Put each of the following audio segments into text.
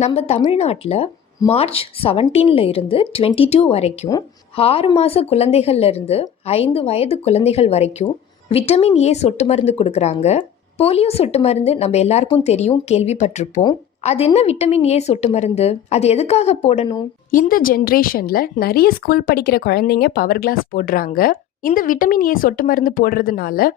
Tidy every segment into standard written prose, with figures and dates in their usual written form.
நம்ம தமிழ்நாட்டில் மார்ச் 17 இருந்து 22 வரைக்கும் 6 மாத குழந்தைகள்ல இருந்து 5 வயது குழந்தைகள் வரைக்கும் விட்டமின் ஏ சொட்டு மருந்து கொடுக்குறாங்க. போலியோ சொட்டு மருந்து நம்ம எல்லாருக்கும் தெரியும், கேள்விப்பட்டிருப்போம். அது என்ன விட்டமின் ஏ சொட்டு மருந்து? அது எதுக்காக போடணும்? இந்த ஜென்ரேஷனில் நிறைய ஸ்கூல் படிக்கிற குழந்தைங்க பவர் கிளாஸ் போடுறாங்க. இந்த விட்டமின் ஏ சொட்டு மருந்து போடுறதுனால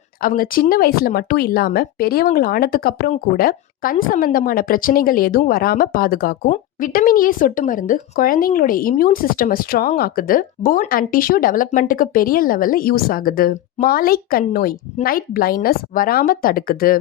அவங்க சின்ன வயசுல மட்டும் இல்லாம பெரியவங்கள் ஆனதுக்கு அப்புறம் கூட கண் சம்பந்தமான பிரச்சனைகள் எதுவும் வராம பாதுகாக்கும். விட்டமின் ஏ சொட்டு மருந்து குழந்தைங்களோட இம்யூன் சிஸ்டமை ஸ்ட்ராங் ஆக்குது. போன் அண்ட் டிஷ்யூ டெவலப்மெண்ட்டுக்கு பெரிய லெவல்ல யூஸ் ஆகுது. மாலை கண் நோய், நைட் பிளைண்ட்னஸ் வராம தடுக்குது.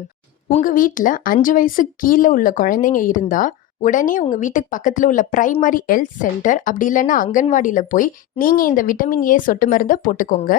உங்க வீட்டில் 5 வயசு கீழே உள்ள குழந்தைங்க இருந்தா உடனே உங்க வீட்டுக்கு பக்கத்துல உள்ள பிரைமரி ஹெல்த் சென்டர் அப்படி இல்லைன்னா அங்கன்வாடியில போய் நீங்க இந்த விட்டமின் ஏ சொட்டு மருந்தை போட்டுக்கோங்க.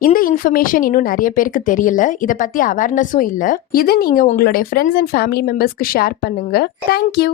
இந்த இன்ஃபர்மேஷன் இன்னும் நிறைய பேருக்கு தெரியல, இதை பத்தி அவேர்னஸும் இல்லை. இது நீங்க உங்களுடைய ஃப்ரெண்ட்ஸ் அண்ட் ஃபேமிலி மெம்பர்ஸ்க்கு ஷேர் பண்ணுங்க. தேங்க்யூ.